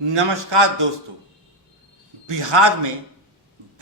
नमस्कार दोस्तों। बिहार में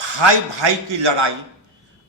भाई भाई की लड़ाई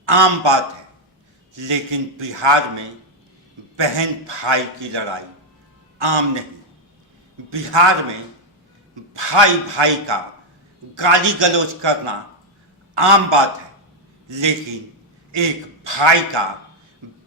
आम बात है, लेकिन बिहार में बहन भाई की लड़ाई आम नहीं। बिहार में भाई भाई का गाली गलौज करना आम बात है, लेकिन एक भाई का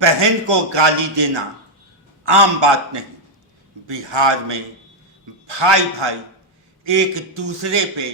बहन को गाली देना आम बात नहीं। बिहार में भाई भाई एक दूसरे पे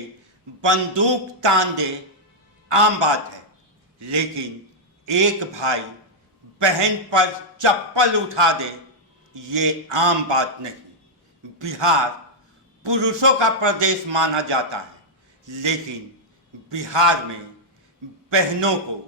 बंदूक तान दे आम बात है, लेकिन एक भाई बहन पर चप्पल उठा दे ये आम बात नहीं। बिहार पुरुषों का प्रदेश माना जाता है, लेकिन बिहार में बहनों को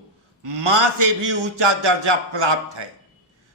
मां से भी ऊंचा दर्जा प्राप्त है।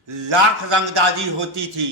लाख रंगदारी होती थी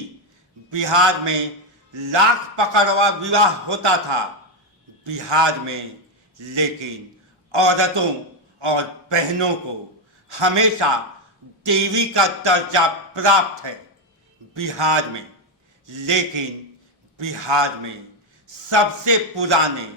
बिहार में, लाख पकड़वा विवाह होता था बिहार में, लेकिन औरतों और बहनों को हमेशा देवी का दर्जा प्राप्त है बिहार में। लेकिन बिहार में सबसे पुराने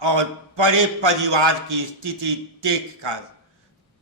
और बड़े परिवार की स्थिति देखकर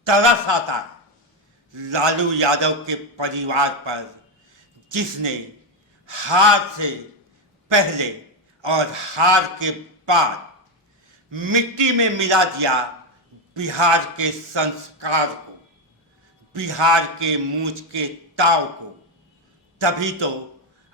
तरस आता है। लालू यादव के परिवार पर, जिसने हार से पहले और हार के बाद मिट्टी में मिला दिया बिहार के संस्कार को, बिहार के मूंछ के ताव को, तभी तो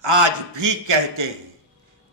आज भी कहते हैं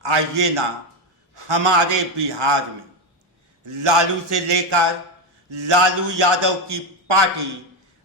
आइए ना हमारे बिहार में। लालू से लेकर लालू यादव की पार्टी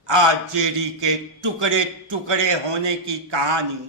आरजेडी के टुकड़े टुकड़े होने की कहानी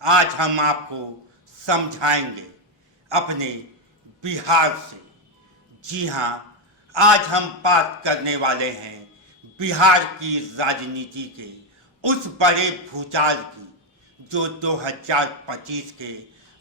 आज हम आपको समझाएंगे अपने बिहार से। जी हाँ, आज हम बात करने वाले हैं बिहार की राजनीति के उस बड़े भूचाल की जो 2025 के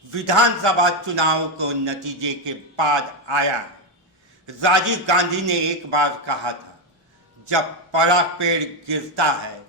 विधानसभा चुनाव को नतीजे के बाद आया है। राजीव गांधी ने एक बार कहा था, जब बड़ा पेड़ गिरता है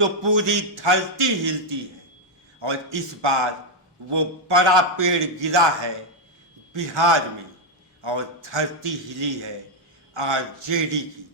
तो पूरी धरती हिलती है, और इस बार वो बड़ा पेड़ गिरा है बिहार में और धरती हिली है आरजेडी की।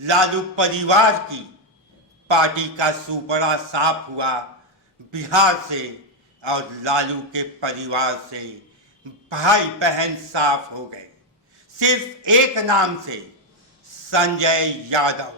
लालू परिवार की पार्टी का सुपड़ा साफ हुआ बिहार से, और लालू के परिवार से भाई बहन साफ हो गए, सिर्फ एक नाम से, संजय यादव।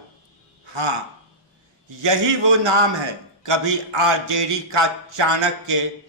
हाँ, यही वो नाम है, कभी आरजेडी का चाणक्य,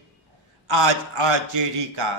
आज आरजेडी का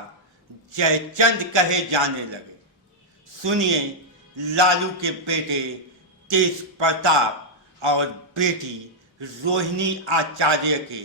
जयचंद कहे जाने लगे। सुनिए लालू के बेटे तेज प्रताप और बेटी रोहिणी आचार्य के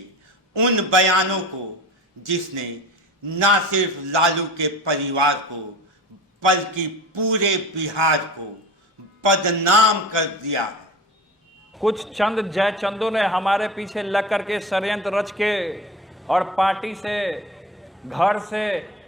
उन बयानों को, जिसने न सिर्फ लालू के परिवार को बल्कि पूरे बिहार को बदनाम कर दिया है। कुछ चंद जयचंदों ने हमारे पीछे लग करके षड्यंत्र रच के और पार्टी से, घर से,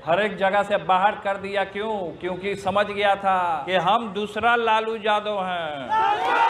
हर एक जगह से बाहर कर दिया। क्यों? क्योंकि समझ गया था कि हम दूसरा लालू यादव हैं।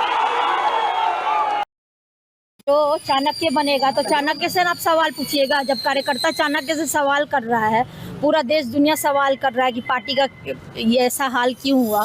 तो चाणक्य बनेगा तो चाणक्य से आप सवाल पूछिएगा। जब कार्यकर्ता चाणक्य से सवाल कर रहा है, पूरा देश दुनिया सवाल कर रहा है कि पार्टी का ये ऐसा हाल क्यों हुआ।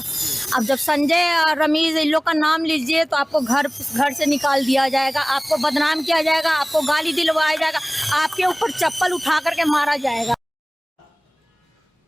अब जब संजय और रमीज इन लोग का नाम लीजिए तो आपको घर से निकाल दिया जाएगा, आपको बदनाम किया जाएगा, आपको गाली दिलवाया जाएगा, आपके ऊपर चप्पल उठा करके मारा जाएगा।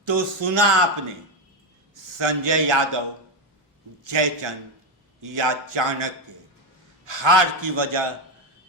तो सुना आपने, संजय यादव, जयचंद या चाणक्य, हार की वजह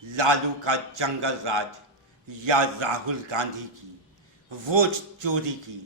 लालू का जंगल राज या राहुल गांधी की वोट चोरी की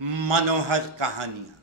मनोहर कहानियां,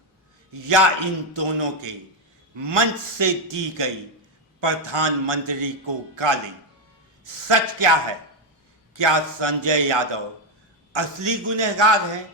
या इन दोनों के मंच से दी गई प्रधानमंत्री को गाली। सच क्या है? क्या संजय यादव असली गुनहगार है,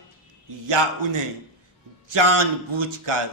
या उन्हें जानबूझकर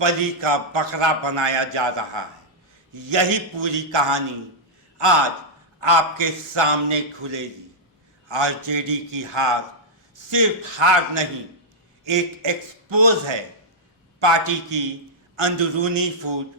बलि का बकरा बनाया जा रहा है? यही पूरी कहानी आज आपके सामने खुलेगी। आरजेडी की हार सिर्फ हार नहीं, एक एक्सपोज है पार्टी की अंदरूनी फूट,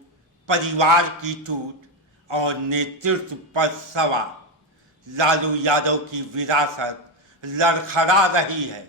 परिवार की टूट और नेतृत्व पर सवाल। लालू यादव की विरासत लड़खड़ा रही है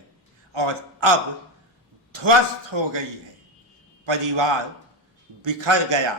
और अब ध्वस्त हो गई है। परिवार बिखर गया।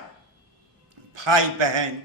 भाई बहन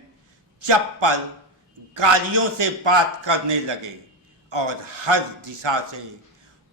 चप्पल गालियों से बात करने लगे और हर दिशा से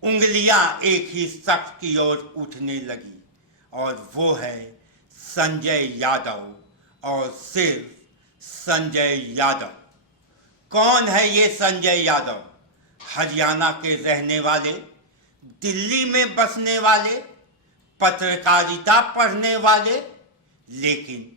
उंगलियां एक ही शख्स की ओर उठने लगी और वो है संजय यादव और सिर्फ संजय यादव। कौन है ये संजय यादव? हरियाणा के रहने वाले, दिल्ली में बसने वाले, पत्रकारिता पढ़ने वाले, लेकिन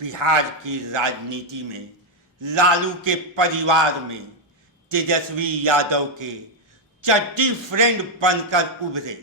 बिहार की राजनीति में लालू के परिवार में तेजस्वी यादव के चड्डी फ्रेंड बनकर उभरे।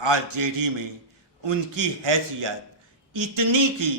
आरजेडी में उनकी हैसियत इतनी कि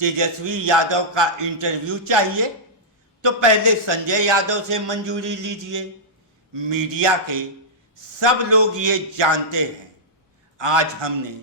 तेजस्वी यादव का इंटरव्यू चाहिए तो पहले संजय यादव से मंजूरी लीजिए। मीडिया के सब लोग ये जानते हैं। आज हमने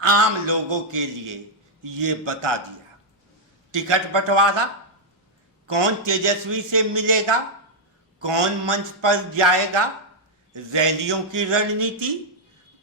आम लोगों के लिए ये बता दिया। टिकट बंटवारा, कौन तेजस्वी से मिलेगा, कौन मंच पर जाएगा, रैलियों की रणनीति,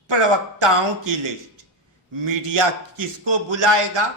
प्रवक्ताओं की लिस्ट, मीडिया किसको बुलाएगा,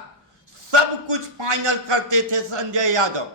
सब कुछ फाइनल करते थे संजय यादव।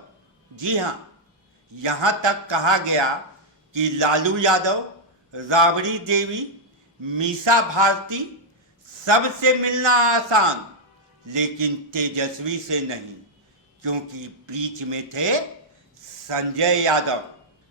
जी हाँ, यहाँ तक कहा गया कि लालू यादव, राबड़ी देवी, मीसा भारती सबसे मिलना आसान, लेकिन तेजस्वी से नहीं, क्योंकि बीच में थे संजय यादव।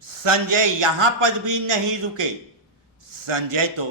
संजय यहाँ पर भी नहीं रुके। संजय तो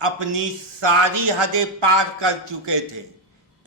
अपनी सारी हदें पार कर चुके थे,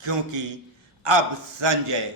क्योंकि अब संजय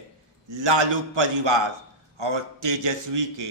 लालू परिवार और तेजस्वी के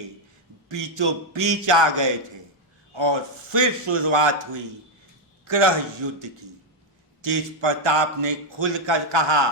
बीचों बीच आ गए थे और फिर शुरुआत हुई गृह युद्ध की। तेज प्रताप ने खुलकर कहा,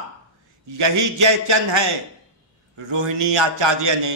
यही जयचंद है। रोहिणी आचार्य ने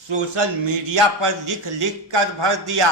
सोशल मीडिया पर लिख लिख कर भर दिया,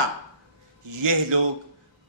यह लोग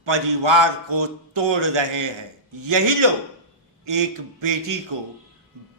परिवार को तोड़ रहे हैं। यही लोग एक बेटी को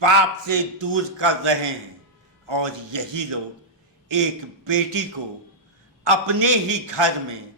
बाप से दूर कर रहे हैं और यही लोग एक बेटी को अपने ही घर में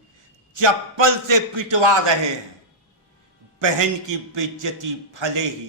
चप्पल से पिटवा रहे हैं। बहन की बेइज्जती भले ही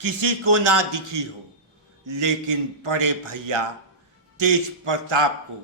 किसी को ना दिखी हो, लेकिन बड़े भैया तेज प्रताप को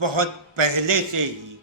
बहुत पहले से ही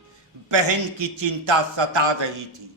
बहन की चिंता सता रही थी।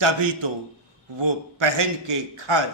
तभी तो वो बहन के घर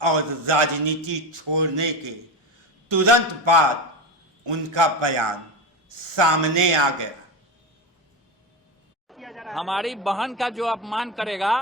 और राजनीति छोड़ने के तुरंत बाद उनका बयान सामने आ गया। हमारी बहन का जो अपमान करेगा,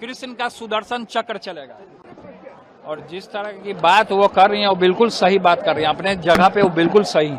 कृष्ण का सुदर्शन चक्र चलेगा। और जिस तरह की बात वो कर रही है वो बिल्कुल सही बात कर रही है, अपने जगह पे वो बिल्कुल सही है।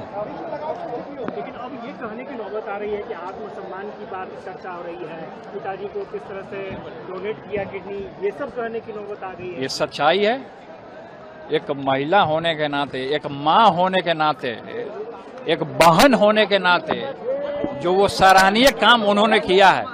लेकिन अब ये कहने की नौबत आ रही है कि आत्मसम्मान की बात चर्चा हो रही है, पिताजी को किस तरह से डोनेट किया किडनी, ये सब कहने की नौबत आ गई है। ये सच्चाई है। एक महिला होने के नाते, एक माँ होने के नाते, एक बहन होने के नाते जो वो सराहनीय काम उन्होंने किया है,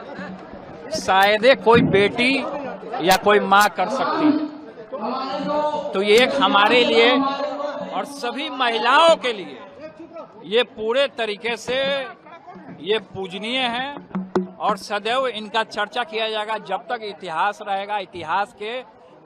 शायद कोई बेटी या कोई माँ कर सकती। तो ये एक हमारे लिए और सभी महिलाओं के लिए ये पूरे तरीके से ये पूजनीय है और सदैव इनका चर्चा किया जाएगा। जब तक इतिहास रहेगा, इतिहास के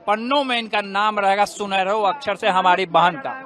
पन्नों में इनका नाम रहेगा सुनहरे अक्षर से, हमारी बहन का।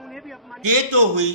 ये तो हुई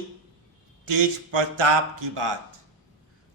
तेज प्रताप की बात,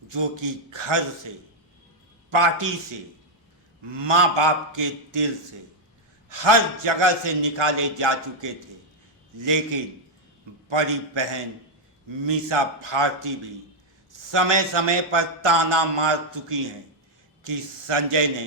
जो कि घर से, पार्टी से, माँ बाप के दिल से, हर जगह से निकाले जा चुके थे। लेकिन बड़ी बहन मीसा भारती भी समय समय पर ताना मार चुकी हैं कि संजय ने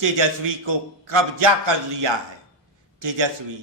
तेजस्वी को कब्जा कर लिया है। तेजस्वी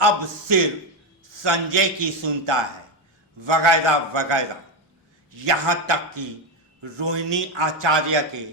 अब सिर्फ संजय की सुनता है, वगैरह वगैरह। यहाँ तक कि रोहिणी आचार्य के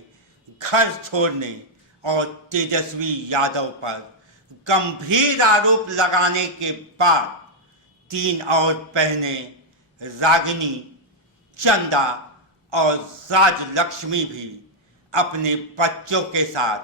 घर छोड़ने और तेजस्वी यादव पर गंभीर आरोप लगाने के बाद 3 और बहनें रागिनी, चंदा और राजलक्ष्मी भी अपने बच्चों के साथ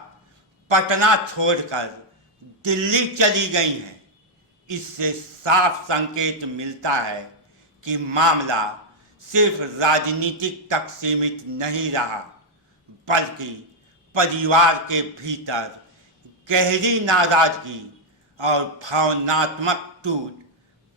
पटना छोड़कर दिल्ली चली गई हैं। इससे साफ संकेत मिलता है कि मामला सिर्फ राजनीतिक तक सीमित नहीं रहा, बल्कि परिवार के भीतर गहरी नाराजगी और भावनात्मक टूट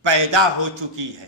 पैदा हो चुकी है।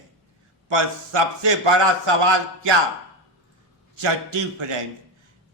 पर सबसे बड़ा सवाल क्या चड्डी फ्रेंड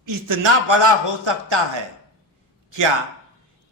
इतना बड़ा हो सकता है? क्या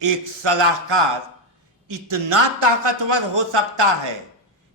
एक सलाहकार इतना ताकतवर हो सकता है?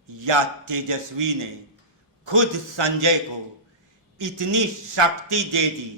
या तेजस्वी ने खुद संजय को इतनी शक्ति दे दी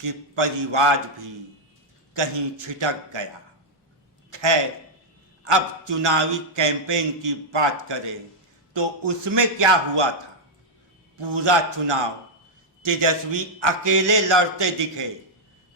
कि परिवार भी कहीं छिटक गया? खैर, अब चुनावी कैंपेन की बात करें तो उसमें क्या हुआ था? पूरा चुनाव तेजस्वी अकेले लड़ते दिखे।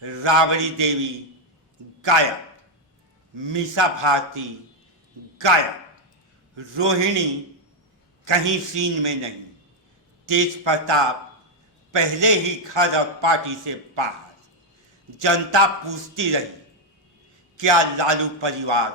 राबड़ी देवी गायब, मीसा भारती गायब, रोहिणी कहीं सीन में नहीं, तेज प्रताप पहले ही घर और पार्टी से बाहर। जनता पूछती रही, क्या लालू परिवार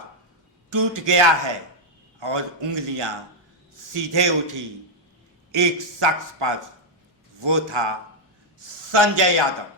टूट गया है? और उंगलियां सीधे उठी एक शख्स पर, वो था संजय यादव।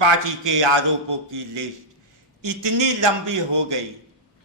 पार्टी के आरोपों की लिस्ट इतनी लंबी हो गई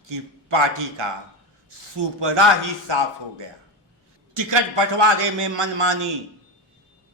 कि पार्टी का सुपड़ा ही साफ हो गया। टिकट बंटवारे में मनमानी,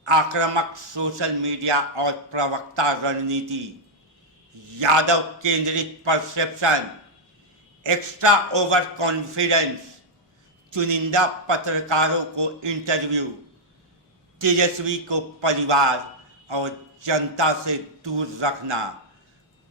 आक्रामक सोशल मीडिया और प्रवक्ता रणनीति, यादव केंद्रित परसेप्शन, एक्स्ट्रा ओवर कॉन्फिडेंस, चुनिंदा पत्रकारों को इंटरव्यू, तेजस्वी को परिवार और जनता से दूर रखना।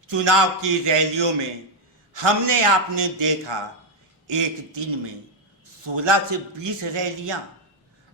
चुनाव की रैलियों में हमने आपने देखा एक दिन में 16 से 20 रैलियां।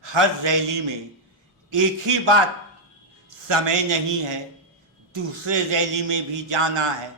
हर रैली में एक ही बात, समय नहीं है, दूसरे रैली में भी जाना है।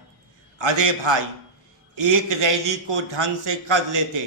अरे भाई, एक रैली को ढंग से कर लेते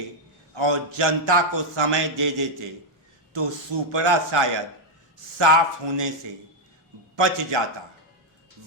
और जनता को समय दे देते तो सुपड़ा शायद साफ होने से बच जाता।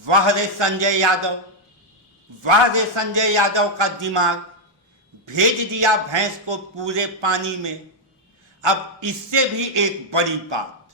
वाह रे संजय यादव, वाह रे संजय यादव का दिमाग, भेज दिया भैंस को पूरे पानी में। अब इससे भी एक बड़ी बात,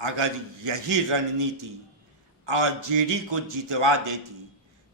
अगर यही रणनीति आरजेडी को जितवा देती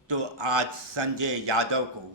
तो आज संजय यादव को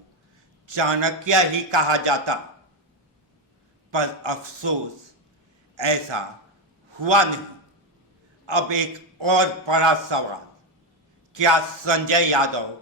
चाणक्य ही कहा जाता। पर अफसोस ऐसा हुआ नहीं। अब एक और बड़ा सवाल, क्या संजय यादव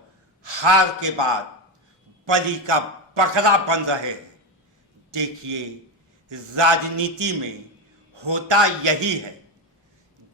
हार के बाद बलि का बकरा बन रहे हैं? देखिए, राजनीति में होता यही है,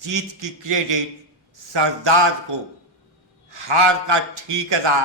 जीत की क्रेडिट सरदार को, हार का ठीकरा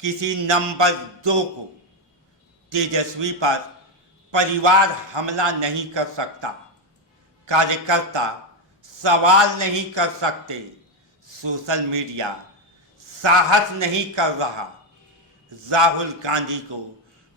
किसी नंबर 2 को। तेजस्वी पर परिवार हमला नहीं कर सकता, कार्यकर्ता सवाल नहीं कर सकते, सोशल मीडिया साहस नहीं कर रहा। राहुल गांधी को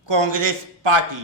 कांग्रेस पार्टी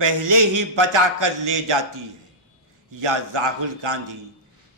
पहले ही बचा कर ले जाती है, या राहुल गांधी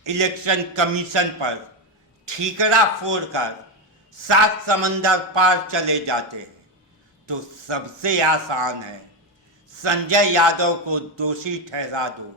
इलेक्शन कमीशन पर ठीकरा फोड़कर 7 समंदर पार चले जाते हैं तो सबसे आसान है संजय यादव को दोषी ठहरा दो।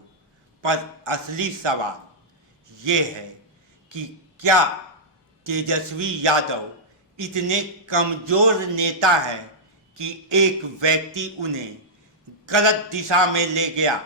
पर असली सवाल ये है कि क्या तेजस्वी यादव इतने कमजोर नेता है कि एक व्यक्ति उन्हें गलत दिशा में ले गया?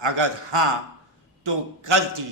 अगर हाँ, तो गलती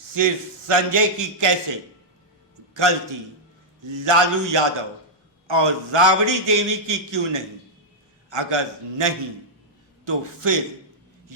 सिर्फ संजय की कैसे? गलती लालू यादव और राबड़ी देवी की क्यों नहीं? अगर नहीं, तो फिर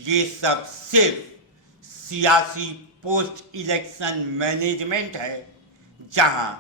ये सब सिर्फ सियासी पोस्ट इलेक्शन मैनेजमेंट है, जहां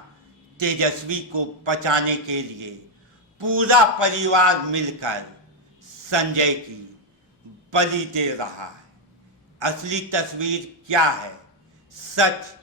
तेजस्वी को बचाने के लिए पूरा परिवार मिलकर संजय की बलि दे रहा है। असली तस्वीर क्या है? सच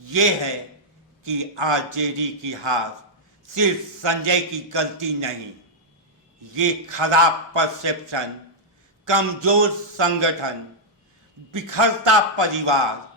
ये है कि आरजेडी की हार सिर्फ संजय की गलती नहीं, ये खराब परसेप्शन, कमजोर संगठन, बिखरता परिवार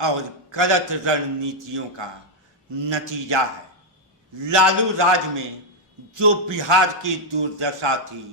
और गलत रणनीतियों का नतीजा है। लालू राज में जो बिहार की दुर्दशा थी,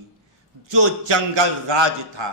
जो जंगल राज था,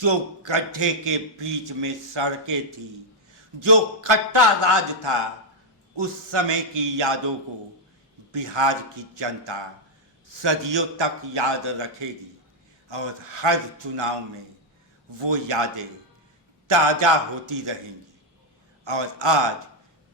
जो गड्ढे के बीच में सड़कें थी, जो कट्टा राज था, उस समय की यादों को बिहार की जनता सदियों तक याद रखेगी और हर चुनाव में वो यादें ताज़ा होती रहेंगी। और आज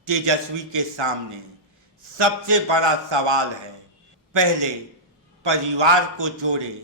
तेजस्वी के सामने सबसे बड़ा सवाल है, पहले परिवार को जोड़े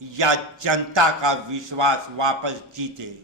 या जनता का विश्वास वापस जीते,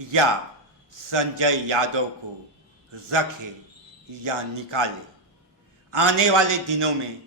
या संजय यादव को रखे या निकाले। आने वाले दिनों में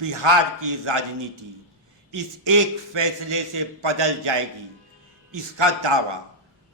बिहार की राजनीति इस एक फैसले से बदल जाएगी, इसका दावा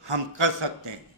हम कर सकते हैं।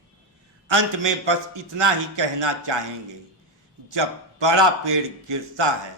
अंत में बस इतना ही कहना चाहेंगे, जब बड़ा पेड़ गिरता है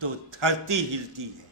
तो धरती हिलती है।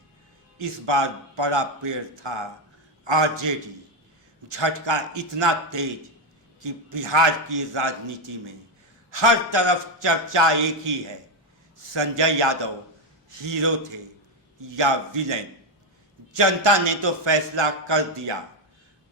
इस बार बड़ा पेड़ था आरजेडी। झटका इतना तेज कि बिहार की राजनीति में हर तरफ चर्चा एक ही है, संजय यादव हीरो थे या विलेन। जनता ने तो फैसला कर दिया,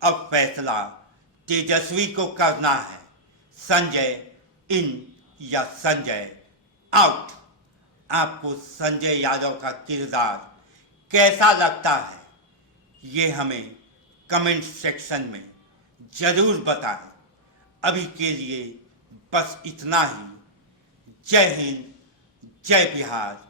अब फैसला तेजस्वी को करना है। संजय इन या संजय आउट। आपको संजय यादव का किरदार कैसा लगता है, ये हमें कमेंट सेक्शन में जरूर बताएं। अभी के लिए बस इतना ही। जय हिंद, जय बिहार,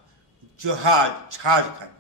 जोहार झारखंड।